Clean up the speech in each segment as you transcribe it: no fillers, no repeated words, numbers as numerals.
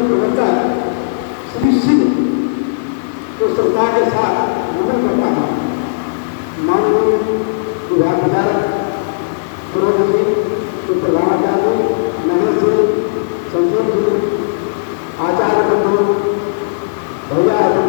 प्रवर्तक श्री सिंह को श्रद्धा के साथ नमन करता हूँ। माननीय विभाग विधायक पुरोहित जी, प्रधानाचार्य महेश जी, संजीव जी, आचार्य बंधु, भैया एवं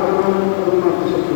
मातृशक्ति,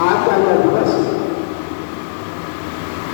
आज का यह दिवस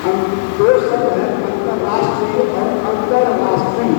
हम दो शब्द है अंतर्राष्ट्रीय और अंतर्राष्ट्रीय।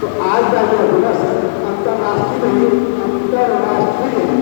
तो आज का यह दिवस अंतर्राष्ट्रीय नहीं अंतर्राष्ट्रीय है,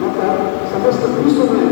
मतलब समस्त विश्व में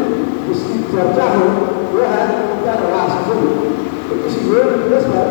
जिसकी चर्चा हो वह है अंतर्राष्ट्रीय। तो इस योग दिवस पर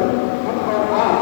हम और आप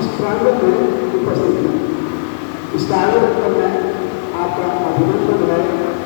इस प्रांगण में उपस्थित हैं। इस कार्यक्रम में आपका अभिनंदन है,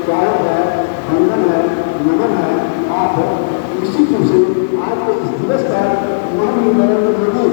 स्वागत है, वंदन है, नमन है। आप निश्चित रूप से आज के इस दिवस पर माननीय नरेंद्र मोदी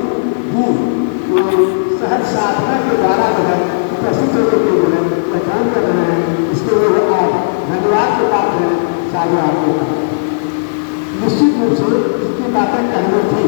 जी सहज साधना के द्वारा जो है उपस्थित होकर के जो है पहचान कर रहे हैं, इसके लिए आप धन्यवाद के पात्र हैं। साझा आपको निश्चित रूप से जितनी बातें कहनी थी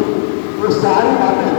वो सारी बातें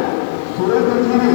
सुरेंद्र जी ने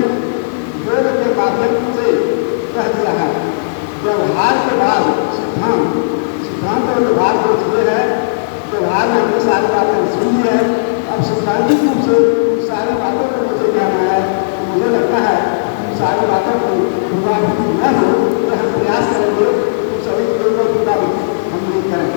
योग के माध्यम से कह दिया है। व्यवहार के बाद सिद्धांत, सिद्धांत और व्यवहार को चुने है। व्यवहार में हमने सारी बातें सुन ली है। अब सिद्धांतिक रूप से उन सारी बातों को मुझे कहना है। मुझे लगता है उन सारी बातों की पुनरावृत्ति न हो तो हम प्रयास करेंगे उन सभी चीजों को पुनरावृत्ति हम नहीं करें।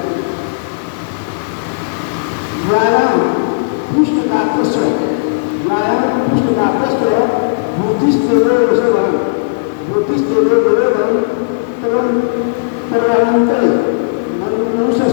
व्यायाम पुष्ट का पुष्ट, व्यायाम पुष्ट का पुष्ट, बुद्धिस्ट मनुष्य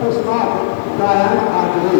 तस्मात् व्यायाम आचरे,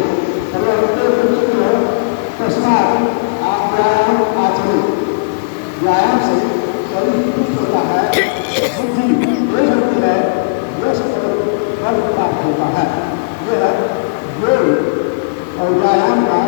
तस्मात् व्यायाम आचरे। व्यायाम से शरीर पुष्ट होता है, बुद्धि तेज होती है, यश और बल प्राप्त होता है। यह योग और व्यायाम का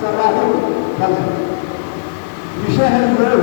सर्वाधिक फल है। विषय है योग,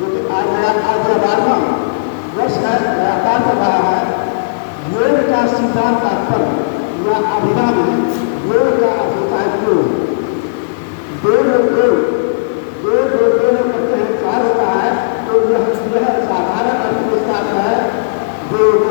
जो कि आज 12वां वर्ष है, लगातार चल रहा है। योग का सिद्धांत तात्पर्य या अभिधा में योग का अर्थ होता है योग। दो करते हैं, चार होता है, तो यह साधारण अर्थ में इसका अर्थ है योग।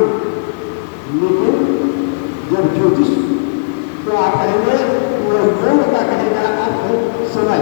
लेकिन जब ज्योतिष तो आप कहेंगे वह योग का कहेगा अर्थ समय,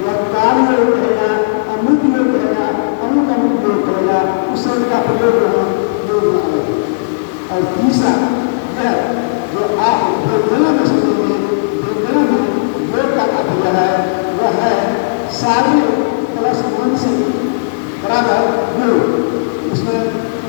वह काल योग कहेगा, अमृत योग कहेगा, अमृत योग कहेगा, उस शब्द का प्रयोग योग में। और तीसरा यह जो आप वेदना में सुनेंगे, वेदना में योग का अर्थ यह है, वह है शारीरिक प्लस मानसिक बराबर योग। उसमें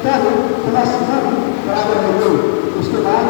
तन प्लस मन बराबर है योग। उसके बाद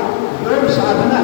योग साधना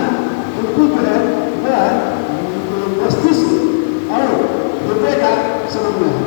बिल्कुल जो है वह मस्तिष्क और हृदय का समन्वय है।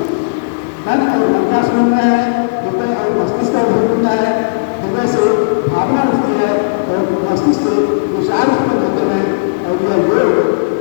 तन और मन का समन्वय है, हृदय और मस्तिष्क का समन्वय है। हृदय से भावना उठती है और मस्तिष्क से विचार उत्पन्न होते हैं, और यह योग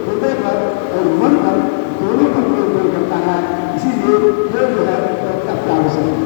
हृदय पर और मन पर दोनों पर निर्भर करता है। इसीलिए योग जो है अत्यंत आवश्यक है।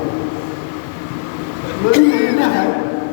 मेरी मानना है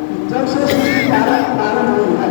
कि जब से सृष्टि प्रारंभ हुई है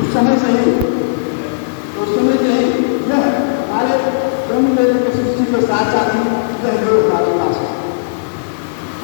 उस समय से ही यह हमारे ब्रह्म के सृष्टि के साथ साथ ही यह योग हमारे पास है।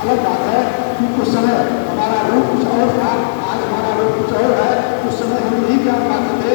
अलग बात है कि कुछ समय हमारा रूप कुछ और था, आज हमारा रूप कुछ और है। उस समय हम नहीं जान पाते थे,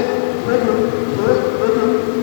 लेकिन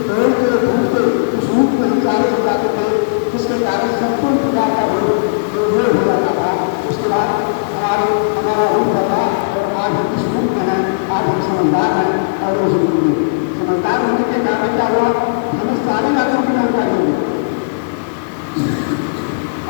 दौड़ते घूमते उस रूप में हम चारों हो जाते थे, जिसके कारण संपूर्ण प्रकार का योग हो जाता था। उसके बाद हमारा रूप बदला और आज हम इस रूप में हैं। आज हम समझदार हैं और उस रूप में समझदार होने के कारण क्या हुआ, हमें सारी बातों की जानकारी होगी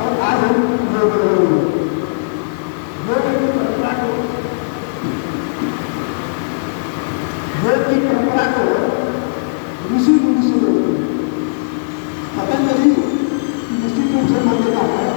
और आज हम योग की परंपरा को ऋषि मुनि से पतंजलि निश्चित रूप से मान्यता है।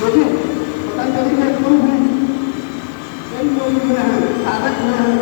देखिए पतंजलि के गुरु भी कई लोग हुए हैं, साधक हुए हैं,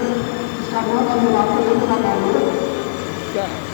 इसका नाम अभी आपको नहीं बता पाएंगे।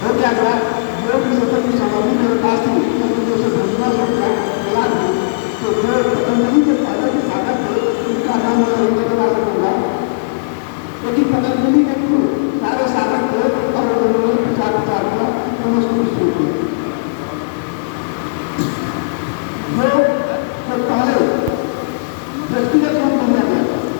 हो क्या था, योग की सतत की सामग्री मेरे पास थी, उसे भूलना सकता याद है। तो जो पतंजलि के पहले के साधक थे उनका नाम मैं नहीं बता सकूंगा, लेकिन पतंजलि के गुरु सारे साधक थे और उन्होंने प्रचार किया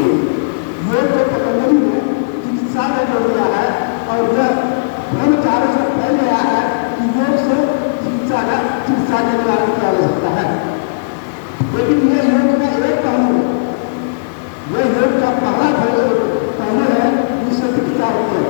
योग को पतंजलि ने चिकित्सा में जोड़ दिया है और यह भ्रम चारों से फैल गया है कि योग से चिकित्सा का निवारण किया जा सकता है। लेकिन यह योग का एक पहलू है। यह योग का पहला पहलू है जिससे चिकित्सा होती है।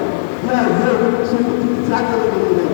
यह योग सिर्फ चिकित्सा के लिए नहीं है।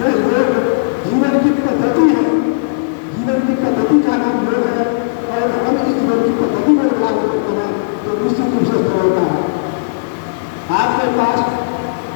यह योग जीवन की पद्धति है। जीवन की पद्धति का नाम योग है और हम इस जीवन की पद्धति में लागू करते हैं तो निश्चित रूप से होता है। आपके पास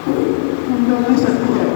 कुंडली शक्ति है।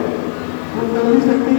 कुंडली शक्ति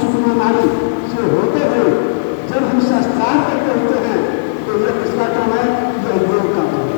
सुषुम्ना नाड़ी से होते हुए जब हम संस्कार करते होते हैं तो यह किसका काम है? यह योग का काम है।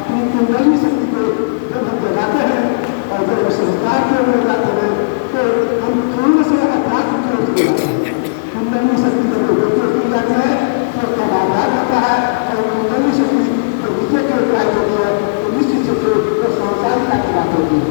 अपनी कुंडली शक्ति को जब हम जगाते हैं और जब हम संस्कार के लिए जाते हैं तो हम पूर्ण से अध्यात्म की ओर जाते हैं। कुंडली शक्ति जब ऊपर की जाती है तो उसका आधार होता है और कुंडली शक्ति जब नीचे की ओर प्राप्त होती है तो निश्चित रूप से वो सांसारिकता की बात होती है।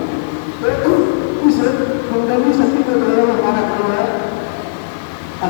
तो इस कुंडली शक्ति के द्वारा हमारा काम है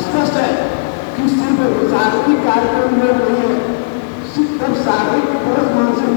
स्पष्ट है कि सिर्फ शारीरिक कार्यक्रम योग नहीं है। सिर्फ शारीरिक और मानसिक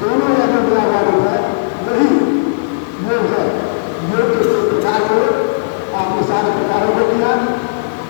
दोनों अगर व्यावहारिक है वही योग है। योग के दो प्रकार को आपने सारे प्रकारों को किया,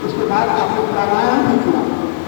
उसके बाद आपने प्राणायाम भी किया।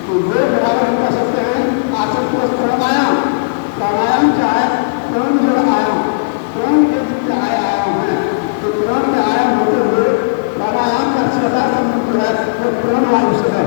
तो योग बराबर हम कह सकते हैं आसन प्लस प्राणायाम। प्राणायाम क्या है? प्राण जो आयाम, प्राण के जितने आयाम है तो प्राण के आयाम होते हुए प्राणायाम का सीधा संबंध जो है वो प्राण वायु से है।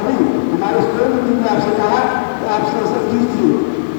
अभी हमारे स्कूल में आपसे कहा कि आप सांस लीजिए,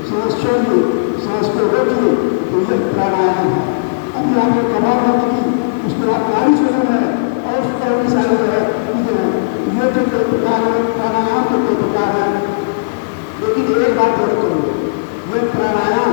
सांस छोड़िए, सांस को रोकिए, तो यह प्राणायाम है। अभी आपने कमाल होने की उसके बाद नाड़ी छोड़ना है और उसका सारे जो है ये जो कई प्रकार है प्राणायाम के कई प्रकार है। लेकिन एक बात और करो, ये प्राणायाम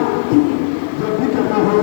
जब भी करना हो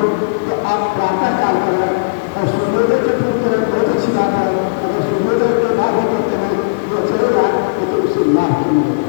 तो आप प्रातः काल करें और सूर्योदय के पूर्व करें, बहुत अच्छी बात है। अगर सूर्योदय के बाद भी करते हैं तो चलेगा, तो उससे लाभ क्यों मिलेगा।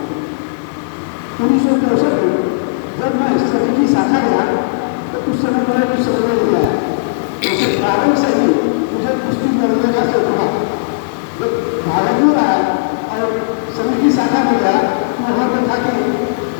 1964 में जब मैं स्टडी की शाखा गया तो उस समय मैंने कुछ समझ नहीं आया। उससे प्रारंभ से ही मुझे कुश्ती करने का शौक हुआ। जब भागलपुर आया और समय की शाखा में गया तो वहाँ पर था कि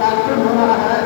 कार्यक्रम हो रहा है,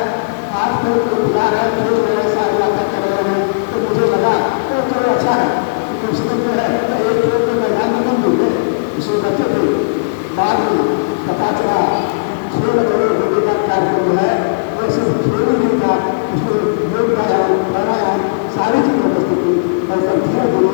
आज तो बुला रहे हैं, खेल रहे हैं, सारी बातें कर रहे हैं। तो मुझे लगा तो थोड़ा अच्छा है कि कम से कम जो है एक खेल के मैदान में कम मिल गए उसमें बच्चे थे। बाद में पता चला खेल करोड़ होने का कार्यक्रम जो है वो सिर्फ खेल ही नहीं था, उसमें योग व्यायाम प्राणायाम सारी चीज़ें उपस्थित थी। और सब धीरे धीरे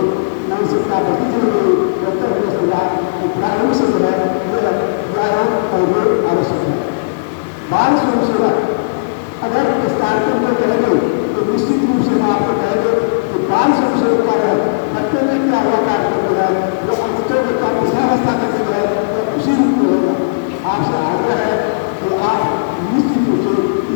मानसिकता बढ़ती चली गई। डॉक्टर ने समझा कि प्रारंभ से जो है वह व्यायाम और योग आवश्यक है। बाल स्वयं सेवक अगर इस कार्यक्रम को करेंगे